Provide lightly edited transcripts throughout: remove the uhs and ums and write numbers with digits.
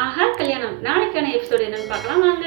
ஆஹா கல்யாணம் நாளைக்கான எபிசோடு என்னன்னு பார்க்கலாம் வாங்க.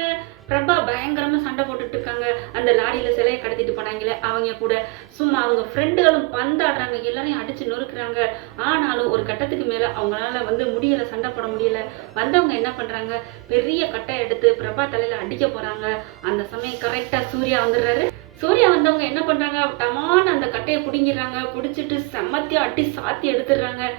பிரபா பயங்கரமா சண்டை போட்டுட்டு இருக்காங்க. அந்த லாரியில சிலையை கடத்திட்டு போனாங்களே அவங்க கூட சும்மா அவங்க ஃப்ரெண்டுகளும் பந்தாடுறாங்க, எல்லாரையும் அடிச்சு நொறுக்குறாங்க. ஆனாலும் ஒரு கட்டத்துக்கு மேல அவங்களால முடியல, சண்டை போட முடியல. வந்தவங்க என்ன பண்றாங்க, பெரிய கட்டை எடுத்து பிரபா தலையில அடிக்க போறாங்க. அந்த சமயம் கரெக்டா சூர்யா வந்துடுறாரு. சூர்யா வந்தவங்க என்ன பண்றாங்க, டமான அந்த கட்டையை பிடிங்கிறாங்க. பிடிச்சிட்டு செம்மத்தியா அட்டி சாத்தி எடுத்துடுறாங்க.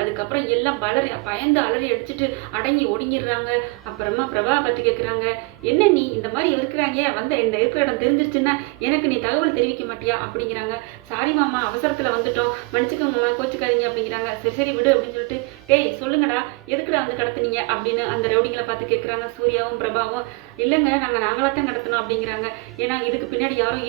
அதுக்கப்புறம் எல்லாம் பயந்து அலறி அடிச்சுட்டு அடங்கி ஒடுங்கிடுறாங்க. அப்புறமா பிரபா பத்தி கேட்குறாங்க, என்ன நீ இந்த மாதிரி இருக்கிறாங்க, இந்த இருக்கிற இடம் தெரிஞ்சிருச்சுன்னா எனக்கு நீ தகவல் தெரிவிக்க மாட்டியா அப்படிங்கிறாங்க. சாரி மாமா, அவசரத்துல வந்துட்டோம், மன்னிச்சுக்கோங்க மாமா, கோச்சுக்காதீங்க அப்படிங்கிறாங்க. சரி சரி விடு அப்படின்னு சொல்லிட்டு, டேய் சொல்லுங்கடா எதுக்குடா கடத்துனீங்க அப்படின்னு அந்த ரவுடிங்களை பார்த்து கேட்குறாங்க. சூர்யாவும் பிரபாவும், இல்லைங்க நாங்களாத்தான் கடத்தணும் அப்படிங்கிறாங்க. ஏன்னா இதுக்கு பின்னாடி யாரும்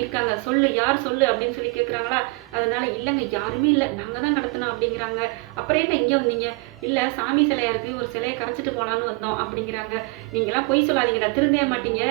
இருக்காங்க, சொல்லு யார் சொல்லு அப்படின்னு சொல்லி கேட்குறாங்களா. அதனால இல்லைங்க யாருமே இல்லை, நாங்கள் தான் கடத்தணும் அப்படிங்கிறாங்க. அப்புறம் என்ன இங்கே வந்தீங்க, இல்லை சாமி சிலையா இருக்கு, ஒரு சிலையை கரைச்சிட்டு போகலான்னு வந்தோம் அப்படிங்கிறாங்க. நீங்களாம் பொய் சொல்லாதீங்கடா, திருந்தே மாட்டீங்க,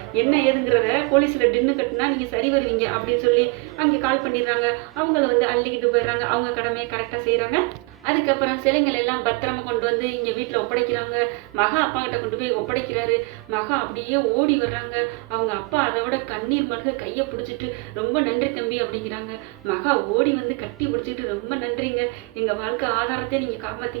என்ன ஏதுங்கிறத போலீஸில் டின்னு கட்டினா நீங்கள் சரி வருவீங்க அப்படின்னு சொல்லி அங்கே கால் பண்ணிடுறாங்க. அவங்கள அள்ளிக்கிட்டு போயிடுறாங்க. அவங்க கடமையை கரெக்டாக செய்கிறாங்க. அதுக்கப்புறம் சிலைங்கள் எல்லாம் பத்திரமா கொண்டு வந்து இங்கே வீட்டில் ஒப்படைக்கிறாங்க. மகா அப்பா கிட்ட கொண்டு போய் ஒப்படைக்கிறாரு. மகா அப்படியே ஓடி வர்றாங்க. அவங்க அப்பா அதை விட கண்ணீர் மல்க கையை பிடிச்சிட்டு ரொம்ப நன்றி தம்பி அப்படிங்கிறாங்க. மகா ஓடி வந்து கட்டி பிடிச்சிட்டு ரொம்ப நன்றிங்க, எங்கள் வாழ்க்கை ஆதாரத்தை நீங்கள் காப்பாற்றி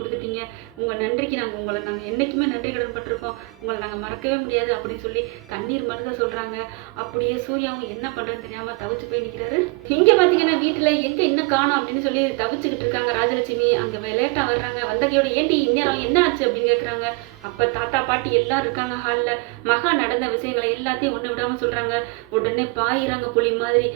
கொடுத்துட்டீங்க, உங்கள் நன்றிக்கு நாங்கள் என்றைக்குமே நன்றி கடன் பட்டிருக்கோம், உங்களை நாங்கள் மறக்கவே முடியாது அப்படின்னு சொல்லி கண்ணீர் மல்க சொல்கிறாங்க. அப்படியே சூர்யாவும் என்ன பண்ணுறதுன்னு தெரியாமல் தவிச்சு போய் நிற்கிறாரு. இங்கே பார்த்தீங்கன்னா வீட்டில் எங்கே இன்னும் காணும் அப்படின்னு சொல்லி தவிச்சுக்கிட்டு இருக்காங்க ராஜலட்சுமி. அங்கே லேட்டா வர்றாங்க. வந்தகையோட ஏண்டி இந்நேரம் என்ன ஆச்சு அப்படின்னு கேட்குறாங்க. அப்ப தாத்தா பாட்டி எல்லாரும் இருக்காங்க ஹால்ல. மகா நடந்த விஷயங்களை எல்லாத்தையும் ஒண்ணு விடாம சொல்றாங்க. உடனே பாயிறாங்க புலி மாதிரி,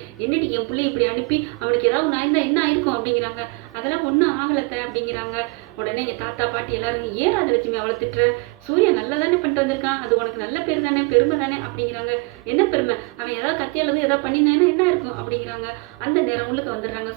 என்னடி என் புள்ளி இப்படி அனுப்பி அவனுக்கு ஏதாவது நான் என்ன ஆயிருக்கும் அப்படிங்கிறாங்க. அதெல்லாம் ஒன்றும் ஆகலத்த அப்படிங்கிறாங்க. உடனே எங்க தாத்தா பாட்டி எல்லாரும், ஏன் ராஜலட்சுமி அவளை திட்டுற, சூர்யா நல்லதானே பண்ணிட்டு வந்திருக்கான், அது உனக்கு நல்ல பேர் தானே, பெருமை தானே அப்படிங்கிறாங்க. என்ன பெருமை, அவன் ஏதாவது கத்தியாலது ஏதாவது பண்ணினானா என்ன இருக்கும் அப்படிங்கிறாங்க. அந்த நேரம் உள்ளுக்கு வந்துடுறாங்க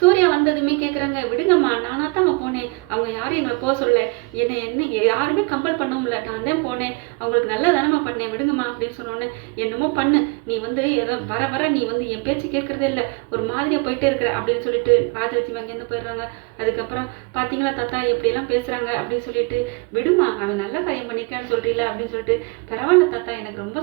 சூர்யா வந்ததுமே கேட்குறாங்க, விடுங்கம்மா நானா தான் போனேன், அவங்க யாரும் எங்களை போக சொல்ல, என்ன யாருமே கம்பல் பண்ணவும் இல்லை, நான் தான் போனேன், அவங்களுக்கு நல்ல தானமா பண்ணேன், விடுங்கம்மா அப்படின்னு சொன்னோன்னே, என்னமோ பண்ணு நீ ஏதோ வர நீ என் பேச்சு கேட்கறதே இல்லை, ஒரு மாதிரியா போயிட்டே இருக்கிற அப்படின்னு சொல்லிட்டு ராஜலட்சுமி அங்கேருந்து போயிடுறாங்க. அதுக்கப்புறம் பார்த்தீங்களா தாத்தா எப்படியெல்லாம் பேசுறாங்க அப்படின்னு சொல்லிட்டு, விடுமா அவன் நல்ல காரியம் பண்ணியிருக்கான்னு சொல்றீல அப்படின்னு சொல்லிட்டு, பரவாயில்ல தாத்தா எனக்கு ரொம்ப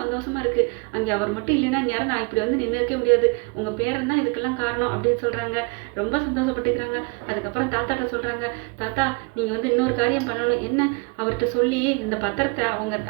சந்தோஷமா இருக்கு, அங்கே அவர் மட்டும் இல்லைன்னா நேரம் நான் இப்படி நின்று இருக்க முடியாது, உங்க பேரன் தான் இதுக்கெல்லாம் காரணம் அப்படின்னு சொல்றாங்க. ரொம்ப சந்தோஷப்பட்டுக்கிறாங்க. அதுக்கப்புறம் தாத்தாட்ட சொல்றாங்க, தாத்தா நீங்க இன்னொரு காரியம் பண்ணணும், என்ன, அவர்கிட்ட சொல்லி இந்த பத்திரத்தை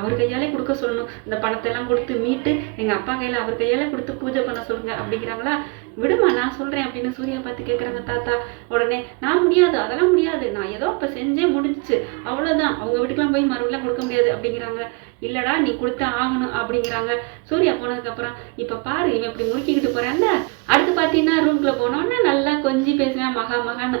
அவர் கையாலே கொடுக்க சொல்லணும், இந்த பணத்தை எல்லாம் கொடுத்து மீட்டு எங்க அப்பா கையில அவர் கையாலே கொடுத்து பூஜை பண்ண சொல்லுங்க அப்படிங்கிறாங்களா. விடுமா நான் சொல்றேன் அப்படின்னு சூர்யா பார்த்து கேட்குறாங்க தாத்தா. உடனே நான் முடியாது, அதெல்லாம் முடியாது, நான் ஏதோ அப்ப செஞ்சே முடிஞ்சிச்சு, அவ்வளவுதான், அவங்க வீட்டுக்கெல்லாம் போய் மறுபடியும் கொடுக்க முடியாது அப்படிங்கிறாங்க. இல்லடா நீ கொடுத்தா ஆகணும் அப்படிங்கிறாங்க. சூர்யா போனதுக்கு அப்புறம், இப்ப பாரு இவன் இப்படி முறுக்கிக்கிட்டு போறான்ல, அடுத்து பாத்தீங்கன்னா ரூம்குள்ள போனோன்னா நல்லா கொஞ்சி பேசுவேன் மகான்னு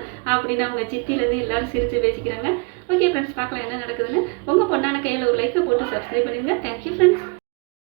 அப்படின்னு அவங்க சித்தில இருந்து எல்லாரும் சிரிச்சு பேசிக்கிறாங்க. ஓகே ஃப்ரெண்ட்ஸ், பார்க்கலாம் என்ன